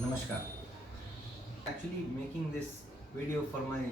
Namaskar. Actually, making this video for my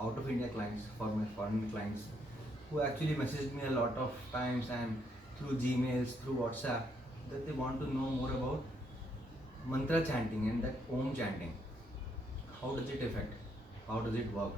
out of India clients, for my foreign clients, who actually messaged me a lot of times and through Gmails, through WhatsApp, that they want to know more about mantra chanting and that Om chanting. How does it affect? How does it work?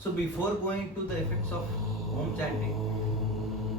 So before going to the effects of Om chanting,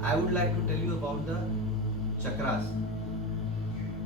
I would like to tell you about the chakras.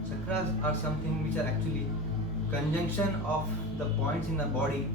Chakras are something which are actually conjunction of the points in the body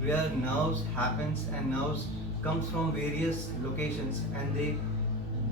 where nerves happens and nerves comes from various locations and they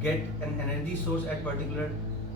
get an energy source at particular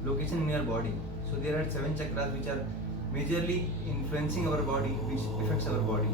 location in your body. So there are 7 chakras which are majorly influencing our body, which affects our body.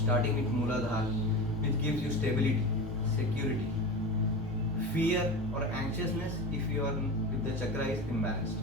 Starting with Mooladhara, which gives you stability, security, fear or anxiousness if the chakra is imbalanced.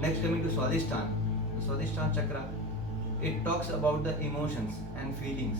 Next, coming to Swadhisthana. The Swadhisthana chakra, it talks about the emotions and feelings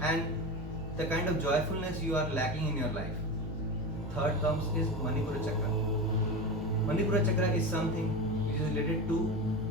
and the kind of joyfulness you are lacking in your life. Third comes is Manipura chakra. Manipura chakra is something which is related to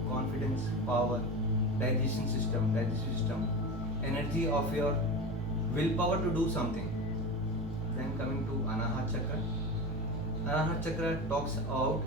confidence, power, digestion system, energy of your willpower to do something. Then coming to Anahat chakra. Anahat chakra talks about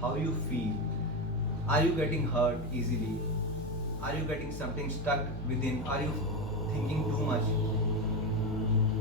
how you feel. Are you getting hurt easily? Are you getting something stuck within? Are you thinking too much?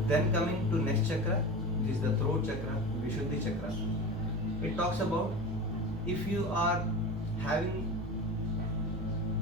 Then coming to next chakra, which is the throat chakra, Vishuddhi chakra. It talks about if you are having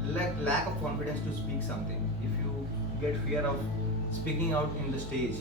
lack of confidence to speak something, if you get fear of speaking out in the stage,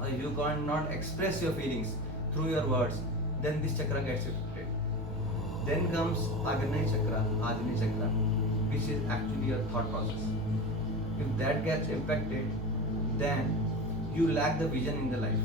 or if you cannot express your feelings through your words, then this chakra gets affected. Then comes Agni chakra, Ajni chakra, which is actually your thought process. If that gets impacted, then you lack the vision in the life.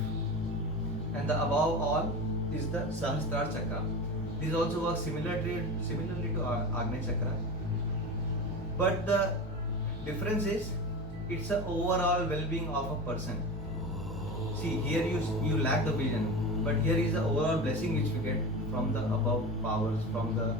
And the above all is the Sahasrara chakra. This also works similarly to Agni chakra. But the difference is it's an overall well-being of a person. See, here you lack the vision, but here is the overall blessing which we get from the above powers, from the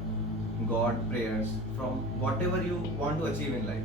God prayers, from whatever you want to achieve in life.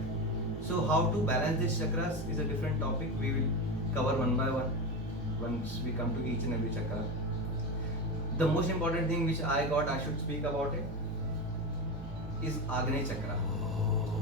So how to balance these chakras is a different topic. We will cover one by one once we come to each and every chakra. The most important thing which I should speak about it is Agni chakra,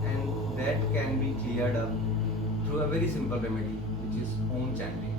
and that can be cleared up through a very simple remedy, which is Om chanting.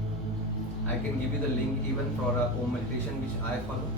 I can give you the link even for a Om meditation which I follow.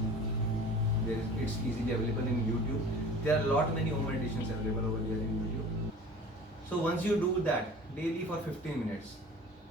It's easily available in YouTube. There are many Om meditations available over there in YouTube. So once you do that daily for 15 minutes,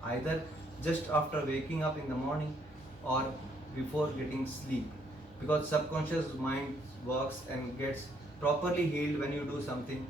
either just after waking up in the morning or before getting sleep, because subconscious mind works and gets properly healed when you do something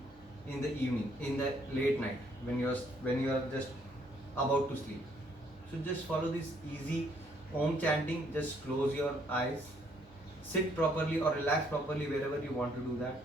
in the evening, in the late night, when you are just about to sleep. So just follow this easy Om chanting. Just close your eyes, sit properly or relax properly wherever you want to do that.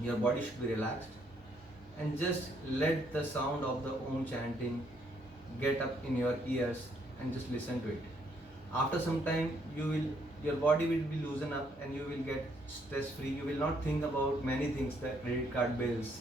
Your body should be relaxed, and just let the sound of the Om chanting get up in your ears and just listen to it. After some time, your body will be loosened up and you will get stress free. You will not think about many things, the credit card bills,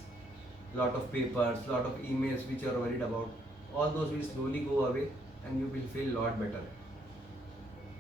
lot of papers, lot of emails which you are worried about. All those will slowly go away and you will feel a lot better.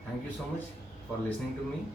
Thank you so much for listening to me,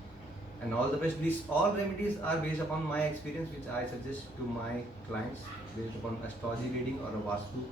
and all the best. These all remedies are based upon my experience, which I suggest to my clients, based upon astrology reading or a Vastu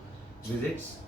visits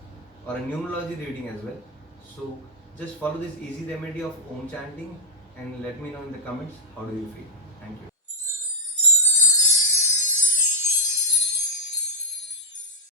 or a numerology reading as well. So just follow this easy remedy of Om chanting and let me know in the comments how do you feel. Thank you.